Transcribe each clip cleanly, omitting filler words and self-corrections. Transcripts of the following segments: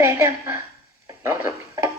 வேண்டாம்ப்பா. நான் சாப்பிடுறேன்.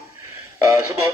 சுபா,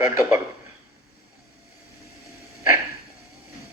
2 கப் பாருங்க.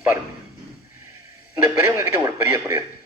பாருங்க, இந்த பெரியவங்க கிட்ட ஒரு பெரிய குறை இருக்கு.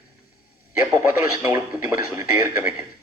எப்ப பார்த்தாலும் சின்னவங்களுக்கு புத்திமதி சொல்லிட்டே இருக்க வேண்டியது.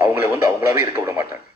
அவங்கள அவங்களாவே இருக்க விட மாட்டாங்க.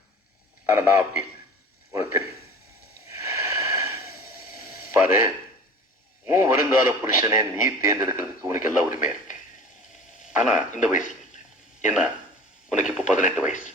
ஆனா நான் அப்படி உனக்கு தெரியும். பாரு, உன் வருங்கால புருஷனே நீ தேர்ந்தெடுக்கிறதுக்கு உனக்கு எல்லா உரிமையா இருக்கு. ஆனா இந்த வயசு என்ன, உனக்கு இப்ப 18 வயசு,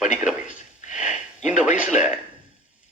படிக்கிற வயசு. இந்த வயசுல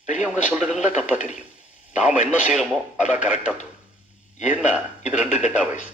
பெரியவங்க சொல்றதெல்லாம் தப்பா தெரியும். நாம என்ன செய்யறோமோ அதான் கரெக்டா தோணும். ஏன்னா இது 2 கெட்டா வயசு,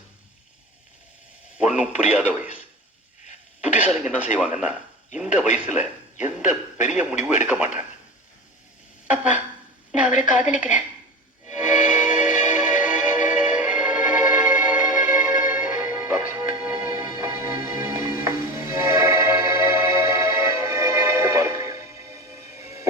ஒன்னும் புரியாத வயசு. புத்திசாலிங்க என்ன செய்வாங்கன்னா இந்த வயசுல எந்த பெரிய முடிவும் எடுக்க மாட்டாங்க. அப்பா, நான் அவரை காதலிக்கிறேன்.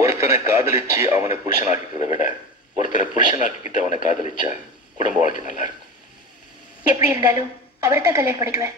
ஒருத்தனை காதலிச்சு அவனை புருஷனாக்கிக்கிறத விட ஒருத்தனை புருஷனாக்கிக்கிட்டு அவனை காதலிச்சா குடும்ப வாழ்க்கை நல்லா இருக்கும். எப்படி இருந்தாலும் அவரை தான் கல்யாணம் பண்ணிக்குவேன்.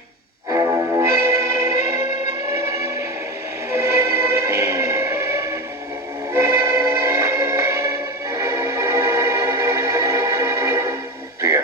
பிரியா,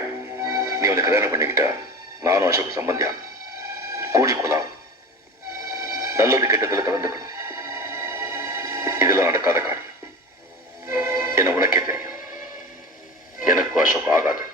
நீ உனக்கு கல்யாணம் பண்ணிக்கிட்டா நானும் அசோக் சம்பந்தியா கூடி கொலாம். நல்லது கெட்டதுல கலந்துக்கணும். இதெல்லாம் நடக்காத காரியம். என்ன உனக்கே தெரியும். எனக்கும் அசோக் ஆகாது.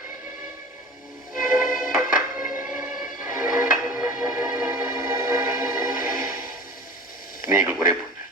நீங்கள் ஒரே பொண்ணு,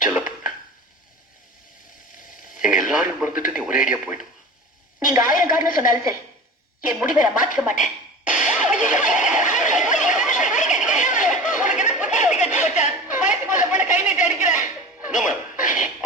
செல்ல பொண்ணு. எங்க எல்லாரையும் மறந்துட்டு நீ ஒரே ஐடியா போயிடும். நீங்க 1000 காரணம் சொன்னாலும் சரி, என் முடிவை நான் மாற்றிக்க மாட்டேன்.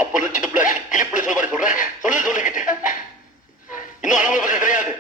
அப்ப சின்ன பிள்ளை கிளிப்புள்ள சொல்ல மாதிரி சொல்றேன். சொல்லிக்கிட்டு இன்னும் அண்ணாமலை பத்தி தெரியாது.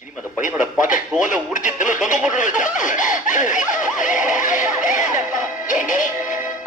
இனிமே அந்த பையனோட பாட்ட தோலை உடிச்சு தெல சொந்த போட்டு வச்சா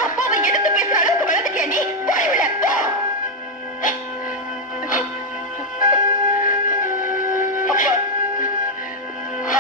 அப்பாவை எடுத்து பேசுற அளவுக்கு வளர்ந்துட்டியா நீ?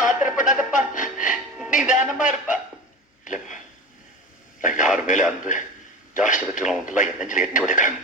ஆத்திரப்படாதப்பா, நிதானமா இருப்பா. இல்லம்மா, நான் யாரு மேல அன்பு ஜாஸ்தி வச்சுலாம் என் நெஞ்சில் எட்டு உதைக்காங்க.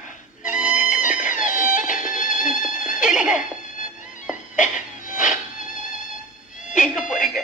எங்க போறீங்க?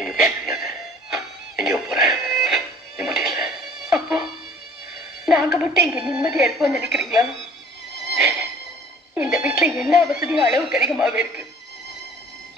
எங்க போக தெரியாது. எங்கேயோ போறேன், நிம்மதி இல்லை. அப்போ நாங்க மட்டும் இங்க நிம்மதியா இருப்போம் நினைக்கிறீங்களா? இந்த வீட்டுல எல்லா வசதியும் அளவுக்கு அதிகமாவே இருக்கு.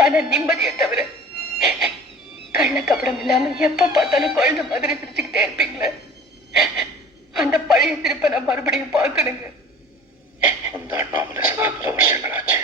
ஆனா நிம்மதியை தவிர கள்ள கப்படம் இல்லாம எப்ப பார்த்தாலும் குழந்தை மாதிரி சிரிச்சுக்கிட்டே இருப்பீங்களே. அந்த பழைய சிரிப்பை நான் மறுபடியும் பார்க்கணுங்க. அந்த அண்ணாமலை பல வருஷங்களாச்சு.